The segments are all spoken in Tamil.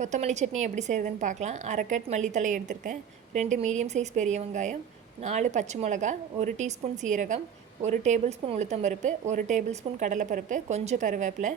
கொத்தமல்லி சட்னி எப்படி செய்கிறதுன்னு பார்க்கலாம். அரை கட் மல்லித்தழை எடுத்திருக்கேன், 2 மீடியம் சைஸ் பெரிய வெங்காயம், 4 பச்சை மிளகா, 1 டீஸ்பூன் சீரகம், 1 டேபிள் ஸ்பூன் உளுத்தம்பருப்பு, 1 டேபிள் ஸ்பூன் கடலைப்பருப்பு, கொஞ்சம் கருவேப்பிலை.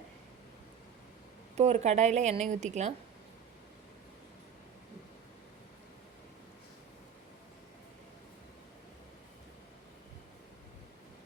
இப்போ ஒரு கடாயில் எண்ணெய் ஊற்றிக்கலாம்.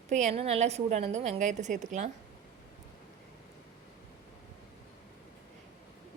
இப்போ எண்ணெய் நல்லா சூடானதும் வெங்காயத்தை சேர்த்துக்கலாம்.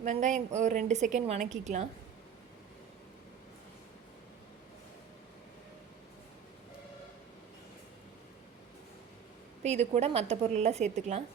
வெங்காயம் ஒரு 2 செகண்ட் வணக்கிக்கலாம். இப்போ இது கூட மற்ற பொருளெல்லாம் சேர்த்துக்கலாம்.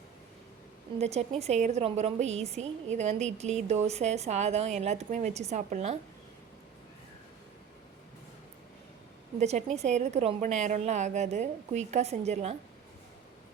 இந்த சட்னி செய்கிறது ரொம்ப ஈஸி. இது வந்து இட்லி, தோசை, சாதம் எல்லாத்துக்குமே வச்சு சாப்பிட்லாம். இந்த சட்னி செய்கிறதுக்கு ரொம்ப நேரம்லாம் ஆகாது, குயிக்காக செஞ்சிடலாம்.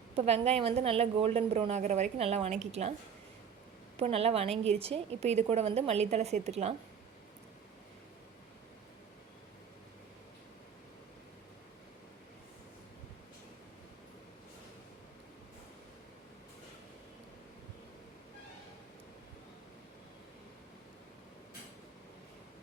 இப்போ வெங்காயம் வந்து நல்லா கோல்டன் ப்ரௌன் ஆகிற வரைக்கும் நல்லா வணக்கிக்கலாம். இப்போ நல்லா வணங்கிருச்சு. இப்போ இது கூட வந்து மல்லித்தழை சேர்த்துக்கலாம்.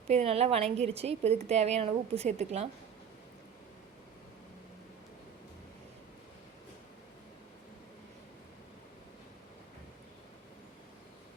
இப்போ இது நல்லா வணங்கிருச்சு. இப்போ இதுக்கு தேவையான அளவு உப்பு சேர்த்துக்கலாம்.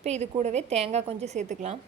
இப்போ இது கூடவே தேங்காய் கொஞ்சம் சேர்த்துக்கலாம்.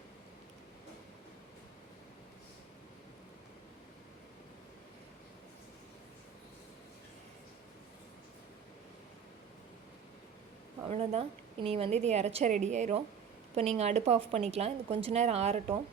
அவ்வளோதான். இனி வந்து இது அரைச்சா ரெடி ஆயிரும். இப்போ நீங்கள் அடுப்பு ஆஃப் பண்ணிக்கலாம். இது கொஞ்ச நேரம் ஆறட்டும்.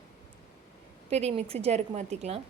இப்போ இதை மிக்ஸி ஜாருக்கு மாற்றிக்கலாம்.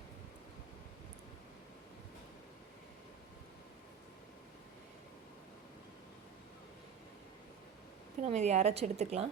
இப்போ நம்ம இதை அரைச்சி எடுத்துக்கலாம்.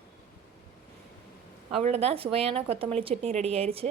அவ்வளோதான், சுவையான கொத்தமல்லி சட்னி ரெடி ஆயிடுச்சு.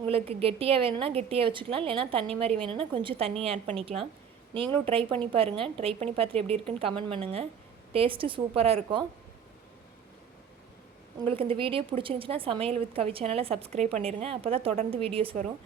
உங்களுக்கு கெட்டியாக வேணும்னா கெட்டியாக வச்சுக்கலாம், இல்லைனா தண்ணி மாதிரி வேணும்னா கொஞ்சம் தண்ணி ஆட் பண்ணிக்கலாம். நீங்களும் ட்ரை பண்ணி பாருங்கள். ட்ரை பண்ணி பார்த்துட்டு எப்படி இருக்குன்னு கமெண்ட் பண்ணுங்கள். டேஸ்ட்டு சூப்பராக இருக்கும். உங்களுக்கு இந்த வீடியோ பிடிச்சிருந்துச்சின்னா சமையல் வித் கவி சேனலை சப்ஸ்கிரைப் பண்ணிடுங்க. அப்போ தான் தொடர்ந்து வீடியோஸ் வரும்.